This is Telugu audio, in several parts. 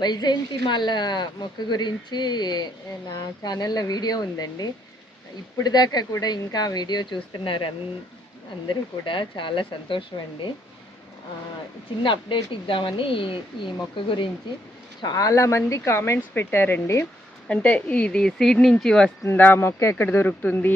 వైజయంతిమాల మొక్క గురించి నా ఛానల్లో వీడియో ఉందండి. ఇప్పటిదాకా కూడా ఇంకా వీడియో చూస్తున్నారు అందరూ కూడా. చాలా సంతోషం అండి. చిన్న అప్డేట్ ఇద్దామని ఈ మొక్క గురించి చాలామంది కామెంట్స్ పెట్టారండి. అంటే ఇది సీడ్ నుంచి వస్తుందా, మొక్క ఎక్కడ దొరుకుతుంది,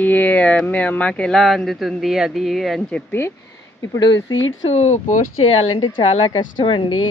మాకు ఎలా అందుతుంది అది అని చెప్పి. ఇప్పుడు సీడ్స్ పోస్ట్ చేయాలంటే చాలా కష్టం అండి.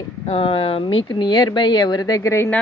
మీకు నియర్ బై ఎవరి దగ్గరైనా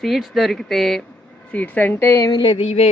సీడ్స్ దొరికితే, సీడ్స్ అంటే ఏమీ లేదు, ఇవే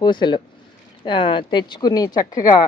పూసలు తెచ్చుకుని చక్కగా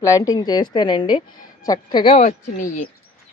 ప్లాంటింగ్ చేస్తేనండి చక్కగా వచ్చినాయి.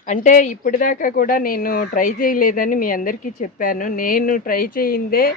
అంటే ఇప్పటిదాకా కూడా నేను ట్రై చేయలేదని మీ అందరికీ చెప్పాను. నేను ట్రై చేయిందే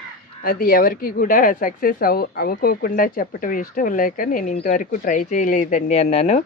అది ఎవరికి కూడా సక్సెస్ అవ్వకోకుండా చెప్పటం ఇష్టం లేక నేను ఇంతవరకు ట్రై చేయలేదండి అన్నాను.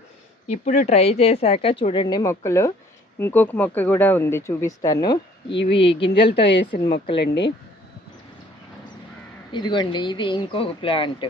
ఇప్పుడు ట్రై చేశాక చూడండి మొక్కలు. ఇంకొక మొక్క కూడా ఉంది, చూపిస్తాను. ఇవి గింజలతో వేసిన మొక్కలండి. ఇదిగోండి, ఇది ఇంకొక ప్లాంట్.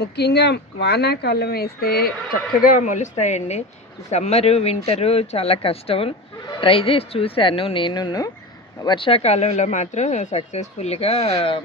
ముఖ్యంగా వానాకాలం వేస్తే చక్కగా మొలుస్తాయండి. సమ్మరు వింటరు చాలా కష్టం. ట్రై చేసి చూశాను నేను. వర్షాకాలంలో మాత్రం సక్సెస్ఫుల్గా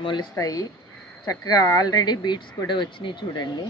మొలుస్తాయి చక్కగా. ఆల్రెడీ బీట్స్ కూడా వచ్చినాయి చూడండి.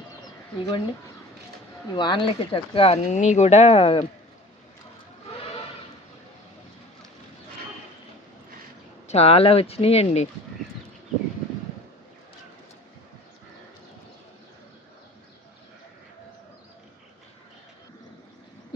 ఇదిగోండి, ఈ వానలకి చక్కగా అన్నీ కూడా చాలా వచ్చినాయండి.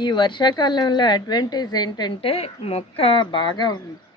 ఈ వర్షాకాలంలో అడ్వాంటేజ్ ఏంటంటే మొక్క బాగా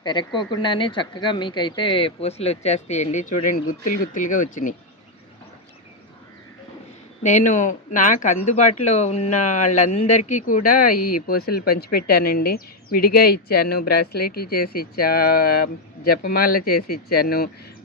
పెరక్కోకుండానే చక్కగా మీకైతే పూసలు వచ్చేస్తాయండి. చూడండి, గుత్తులు గుత్తులుగా వచ్చినాయి. నేను నాకు అందుబాటులో ఉన్న వాళ్ళందరికీ కూడా ఈ పూసలు పంచిపెట్టానండి. విడిగా ఇచ్చాను, బ్రాస్లెట్లు చేసి ఇచ్చా, జపమాల చేసి ఇచ్చాను,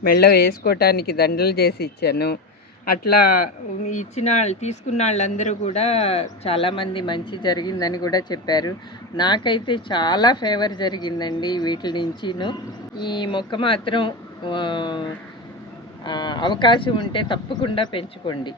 మెళ్ళో వేసుకోవటానికి దండలు చేసి ఇచ్చాను. అట్లా ఇచ్చిన తీసుకున్న వాళ్ళందరూ కూడా చాలామంది మంచి జరిగిందని కూడా చెప్పారు. నాకైతే చాలా ఫేవర్ జరిగిందండి వీటి నుంచిను. ఈ మొక్క మాత్రం అవకాశం ఉంటే తప్పకుండా పెంచుకోండి.